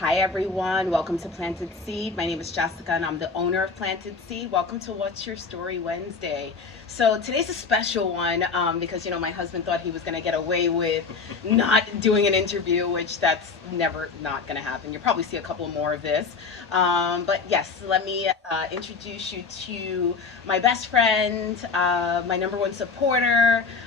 Hi everyone, welcome to Planted Seed. My name is Jessica and I'm the owner of Planted Seed. Welcome to What's Your Story Wednesday. So today's a special one because my husband thought he was going to get away with not doing an interview, which that's never not going to happen. You'll probably see a couple more of this. But yes, let me introduce you to my best friend, my number one supporter,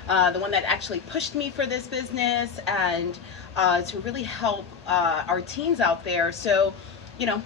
the one that actually pushed me for this business and to really help our teens out there. So, you know,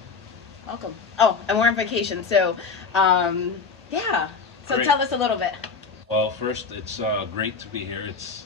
welcome. Oh, and we're on vacation. So, yeah. So Great. tell us a little bit. Well, first, it's great to be here. It's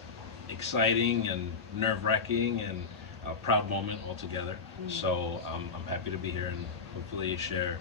exciting and nerve-wracking and a proud moment altogether. So I'm happy to be here and hopefully share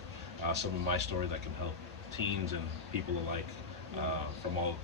some of my story that can help teens and people alike from all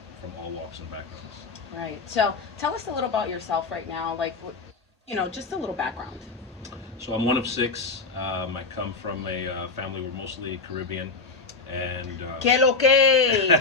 walks and backgrounds. Right. So tell us a little about yourself right now. Like, just a little background. So I'm one of six. I come from a family we're mostly Caribbean, and Que lo que?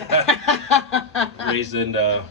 raised in a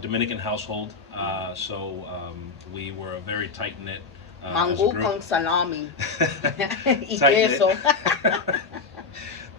Dominican household. So we were a very tight knit as a Mango group. con salami. Y Tight queso.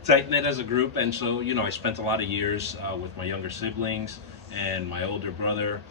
tight knit as a group, and so I spent a lot of years with my younger siblings and my older brother.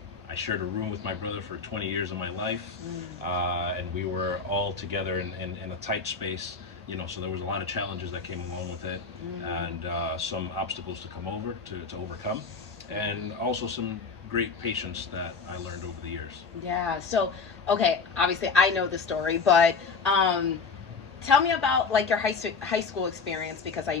I shared a room with my brother for 20 years of my life, and we were all together in a tight space. So there was a lot of challenges that came along with it, and some obstacles to come over to overcome, and also some great patience that I learned over the years. Yeah. So, okay, obviously I know the story, but tell me about like your high school experience because I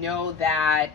know that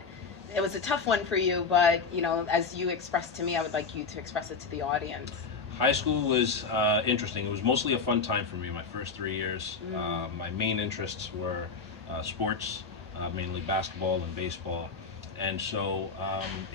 it was a tough one for you, but as you expressed to me, I would like you to express it to the audience. High school was interesting. It was mostly a fun time for me. My first 3 years, my main interests were sports, mainly basketball and baseball, and so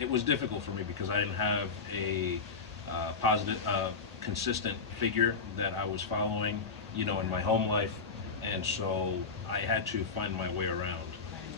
it was difficult for me because I didn't have a positive, consistent figure that I was following, in my home life, and so I had to find my way around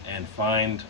and find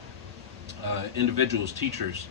individuals, teachers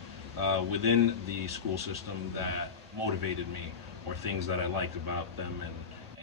within the school system that motivated me or things that I liked about them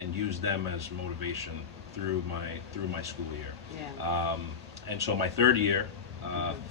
and use them as motivation through my school year. Yeah. And so my third year,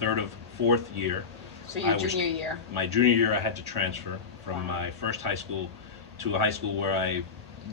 third of fourth year, So your junior year. my junior year, I had to transfer from my first high school to a high school where I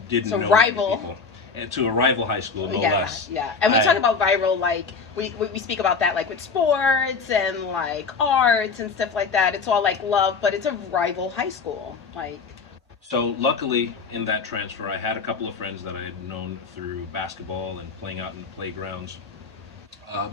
didn't So know rival. people. And to a rival high school, no Yeah, less. yeah. And we I- talk about viral, like we speak about that like with sports and like arts and stuff like that. It's all like love, but it's a rival high school. Like, So luckily, in that transfer, I had a couple of friends that I had known through basketball and playing out in the playgrounds.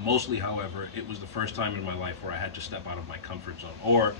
Mostly, however, it was the first time in my life where I had to step out of my comfort zone, or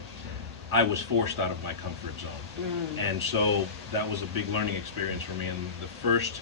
I was forced out of my comfort zone. And so that was a big learning experience for me. And the first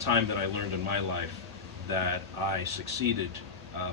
time that I learned in my life that I succeeded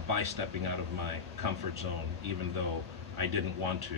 by stepping out of my comfort zone, even though I didn't want to.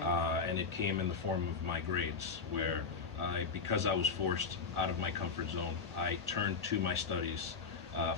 right. And it came in the form of my grades, where because I was forced out of my comfort zone, I turned to my studies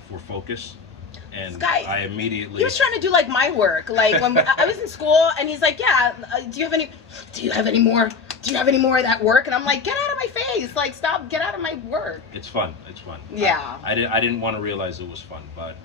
for focus, and Sky, I immediately. He was trying to do like my work. Like when I was in school, and he's like, "Yeah, do you have any? Do you have any more? Do you have any more of that work?" And I'm like, "Get out of my face! Like, stop! Get out of my work!" It's fun. It's fun. Yeah. I didn't want to realize it was fun, but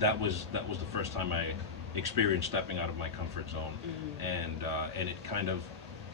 that was the first time I experienced stepping out of my comfort zone, and it kind of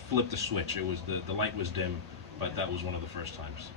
flipped the switch. It was the light was dim, but that was one of the first times.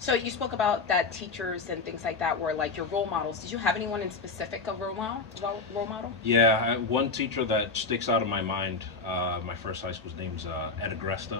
So you spoke about that teachers and things like that were like your role models. Did you have anyone in specific of role model? Yeah, one teacher that sticks out in my mind, my first high school's name's Ed Agresta,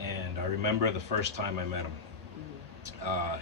and I remember the first time I met him.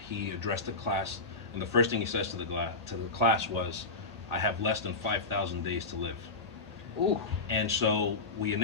He addressed the class, and the first thing he says to the class was, "I have less than 5,000 days to live." Ooh. And so we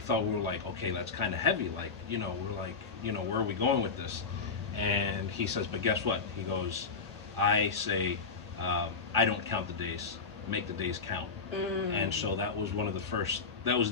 thought, we were like, okay, that's kind of heavy. Like, we're like, where are we going with this? And he says, but guess what? He goes, I say, I don't count the days, make the days count. And so that was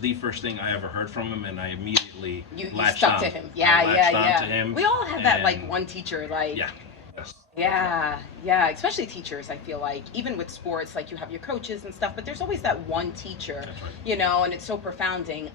the first thing I ever heard from him, and I immediately You latched stuck on. to him. I Yeah, latched yeah, on yeah. to him, We all have that like and- one teacher, like Yeah. Yes. yeah, yeah, especially teachers, I feel like. Even with sports, like you have your coaches and stuff, but there's always that one teacher, That's right. and it's so profounding.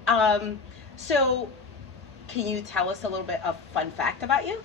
So can you tell us a little bit of fun fact about you?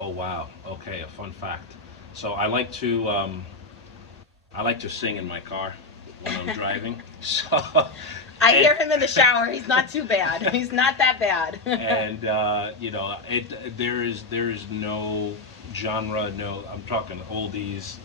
Oh wow. Okay, a fun fact. So I like to sing in my car when I'm driving. So I and hear him in the shower. He's not too bad. He's not that bad. and you know there is no genre. No, I'm talking oldies,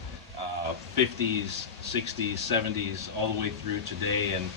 50s, 60s, 70s, all the way through today, and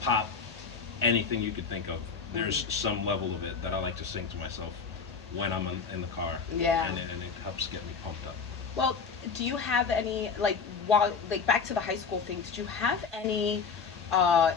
pop, anything you could think of. There's some level of it that I like to sing to myself when I'm in the car, Yeah. and it helps get me pumped up. Well, do you have any like while like back to the high school thing? Did you have any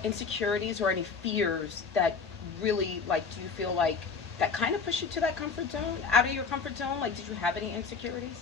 insecurities or any fears that really like? Do you feel like that kind of push you to that comfort zone, out of your comfort zone? Like, did you have any insecurities?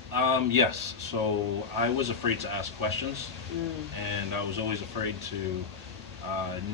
Yes. So I was afraid to ask questions, Mm, and I was always afraid to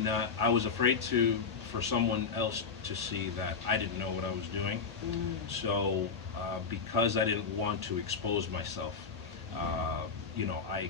not. I was afraid to for someone else to see that I didn't know what I was doing. mm, So because I didn't want to expose myself, uh, you know, I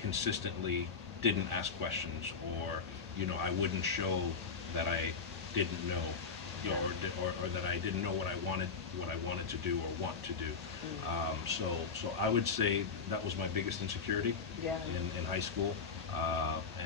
consistently didn't ask questions, or I wouldn't show that I didn't know, yeah. or that I didn't know what I wanted to do or want to do. Mm, So I would say that was my biggest insecurity yeah. in high school,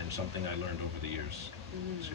and something I learned over the years Mm. to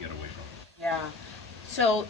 get away from. Yeah. So,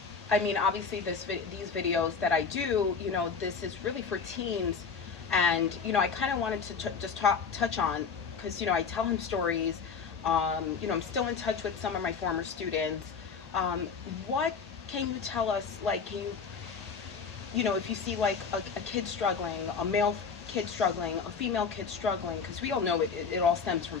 I mean, obviously, these videos that I do, this is really for teens, and I kind of wanted to just touch on because I tell him stories. I'm still in touch with some of my former students. Um, what can you tell us? Like, if you see like a kid struggling, a male kid struggling, a female kid struggling, because we all know it all stems from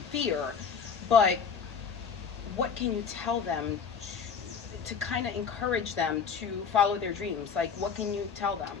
fear, but what can you tell them to kind of encourage them to follow their dreams? Like, what can you tell them?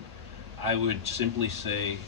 I would simply say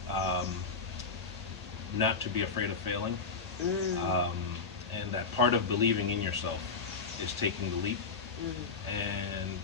not to be afraid of failing, Mm, um, and that part of believing in yourself is taking the leap. mm, And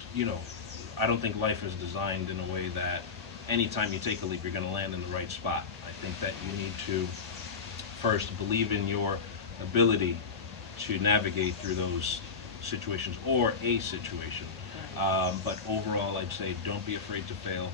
I don't think life is designed in a way that anytime you take a leap, you're going to land in the right spot. I think that you need to first believe in your ability to navigate through those situations or a situation. right. But overall, I'd say don't be afraid to fail.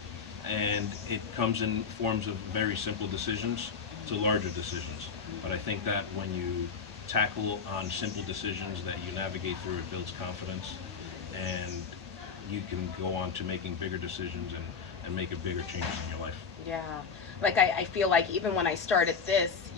And it comes in forms of very simple decisions to larger decisions. But I think that when you tackle on simple decisions that you navigate through, it builds confidence, and you can go on to making bigger decisions and make a bigger changes in your life. Yeah. Like I feel like even when I started this,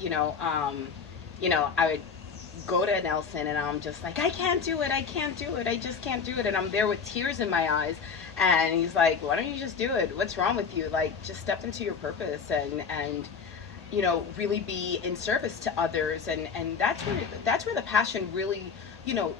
I would go to Nelson and I'm just like, I can't do it, I can't do it, I just can't do it. And I'm there with tears in my eyes. And he's like, why don't you just do it? What's wrong with you? Like, just step into your purpose and really be in service to others. And that's where the passion really,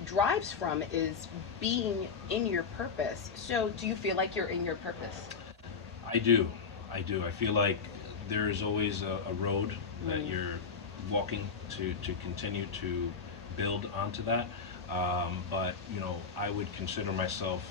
drives from, is being in your purpose. So do you feel like you're in your purpose? I do. I do. I feel like there is always a road that Mm, you're walking to continue to build onto that. But I would consider myself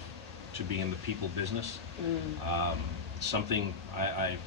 to be in the people business. mm, Something a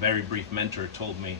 very brief mentor told me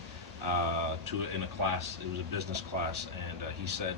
in a class. It was a business class, and he said,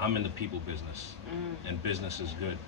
"I'm in the people business, mm, and business is good."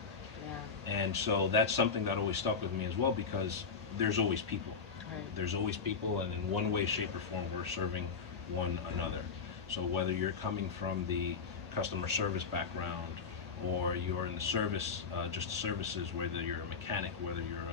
yeah, And so that's something that always stuck with me as well, because there's always people. right. There's always people, and in one way, shape, or form, we're serving one another. So whether you're coming from the customer service background, or you're in the just services, whether you're a mechanic, whether you're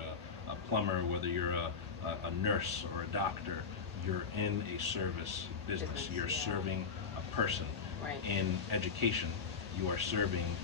a plumber, whether you're a nurse or a doctor, you're in a service business. Business, You're yeah, serving a person. right. In education, you are serving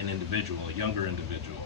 an individual, a younger individual,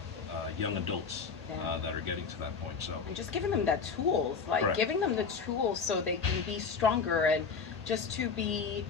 young adults Yeah. that are getting to that point. So, And just giving them the tools, like correct. giving them the tools so they can be stronger and just to be,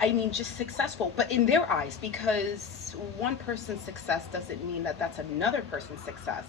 I mean, just successful, but in their eyes, because one person's success doesn't mean that that's another person's success,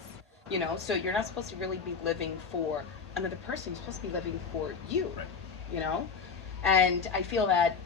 So you're not supposed to really be living for another person. You're supposed to be living for you, Right. you know? And I feel that,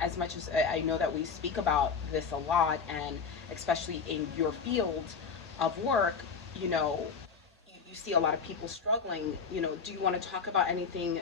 as much as I know that we speak about this a lot, and especially in your field of work, you see a lot of people struggling. Do you want to talk about anything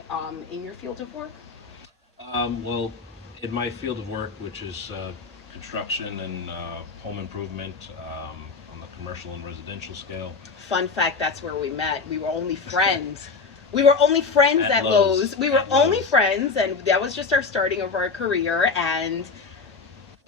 in your field of work? Well, in my field of work, which is construction and home improvement, on the commercial and residential scale. Fun fact, that's where we met. We were only friends. We were only friends At at Lowe's. Lowe's. We were At only Lowe's. friends, and that was just our starting of our career. And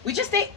we stayed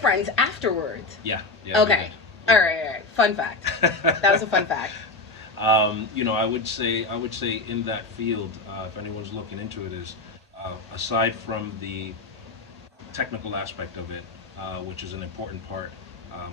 friends afterwards. Yeah, yeah. Okay. All right, all right. Fun fact. That was a fun fact. I would say in that field, if anyone's looking into it, is aside from the technical aspect of it, which is an important part,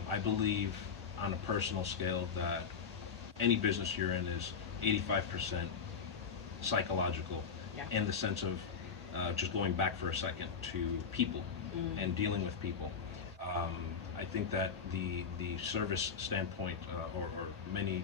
I believe on a personal scale that any business you're in is 85% psychological, Yeah. in the sense of just going back for a second to people and dealing with people. Um, I think that the service standpoint, or many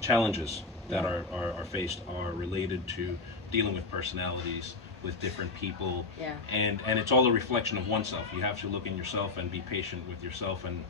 challenges that Yeah. are faced are related to dealing with personalities, with different people, Yeah. and it's all a reflection of oneself. You have to look in yourself and be patient with yourself, and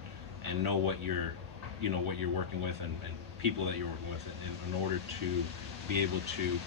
know what you're working with, and people that you're working with, in order to be able to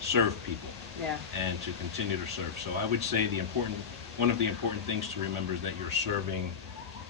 serve people Yeah. and to continue to serve. So I would say one of the important things to remember is that you're serving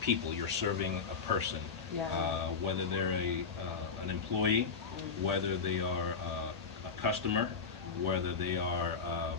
people. You're serving a person, Yeah. whether they're an employee, whether they are a customer, whether they are a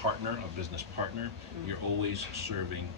partner, a business partner. You're always serving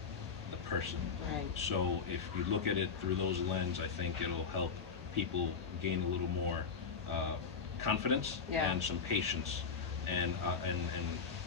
the person. Right. So if you look at it through those lens, I think it'll help people gain a little more uh, confidence Yeah. and some patience, and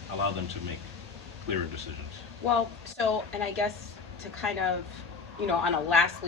allow them to make clearer decisions. Well, so, and I guess to kind of, on a last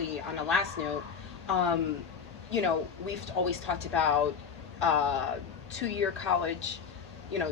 note, um, we've always talked about uh, 2-year college,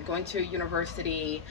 going to university,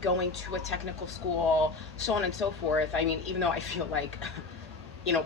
going to a technical school, so on and so forth. I mean, even though I feel like,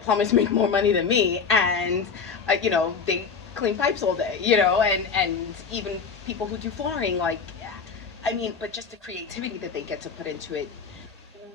plumbers make more money than me, and they clean pipes all day, and even people who do flooring, like, I mean, but just the creativity that they get to put into it.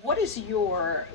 What is your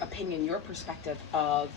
opinion, your perspective of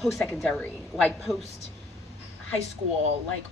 post secondary, like post high school, like,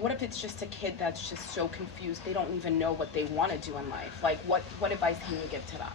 what if it's just a kid that's just so confused they don't even know what they want to do in life? Like, what advice can you give to them?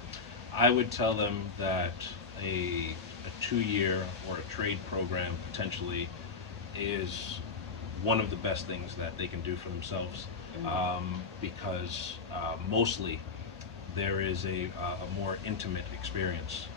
I would tell them that a 2 year or a trade program potentially is one of the best things that they can do for themselves, because mostly there is a more intimate experience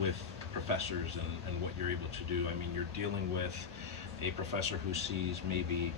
with professors, and what you're able to do. I mean, you're dealing with a professor who sees maybe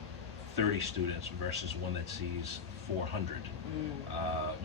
30 students versus one that sees 400,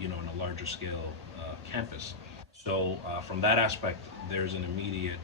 in a larger scale campus. So from that aspect, there's an immediate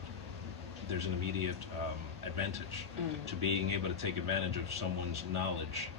advantage to being able to take advantage of someone's knowledge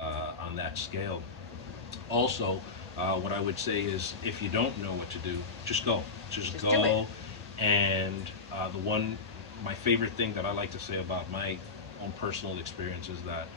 on that scale. Also, what I would say is, if you don't know what to do, just go. Just Just do it. go. And my favorite thing that I like to say about my own personal experience is that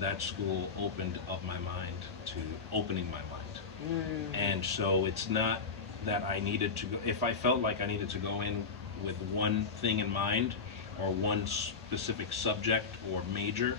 that school opened up my mind to opening my mind. And so it's not that I needed to go, if I felt like I needed to go in with one thing in mind, or one specific subject or major,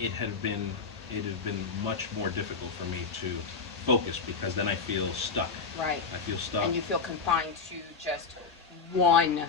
it had been much more difficult for me to focus, because then I feel stuck. Right. I feel stuck. And you feel confined to just one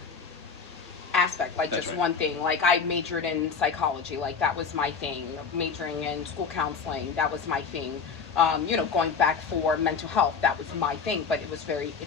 aspect, like That's just right. one thing. Like, I majored in psychology, like that was my thing. Majoring in school counseling, that was my thing. Going back for mental health, that was my thing. But it's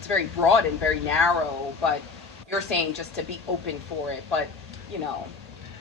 very broad and very narrow. But you're saying just to be open for it. But you know,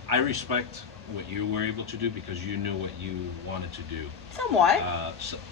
I respect what you were able to do, because you knew what you wanted to do. somewhat,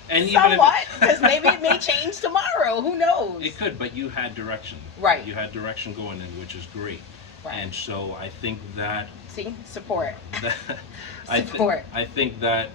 And even somewhat, if because maybe it may change tomorrow. Who knows? it could, but you had direction. Right. You had direction going in, which is great. Right. And so I think that See, support. that Support. I think that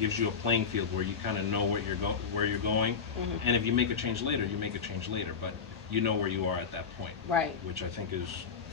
gives you a playing field where you kind of know where you're going, and if you make a change later, you make a change later, but you know where you are at that point, Right. which I think is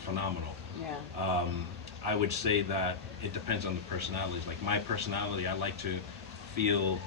phenomenal. Yeah. I would say that it depends on the personalities. Like my personality, I like to feel,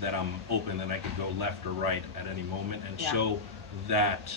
that I'm open and I could go left or right at any moment, and Yeah. so that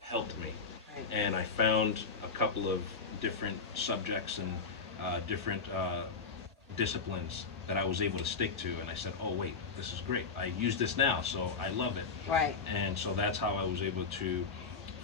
helped me. Right. And I found a couple of different subjects and different disciplines that I was able to stick to, and I said, oh wait, this is great. I use this now, so I love it. Right. And so that's how I was able to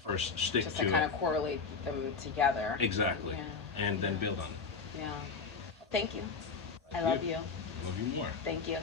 first stick Just to to kind of correlate them together. exactly, Yeah. and then build on it. Yeah. Thank you. I Thank love you. you. Love you more. Thank you.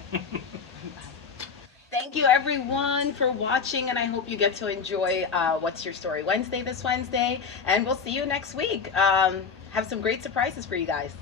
Thank you everyone for watching, and I hope you get to enjoy What's Your Story Wednesday this Wednesday, and we'll see you next week. Have some great surprises for you guys.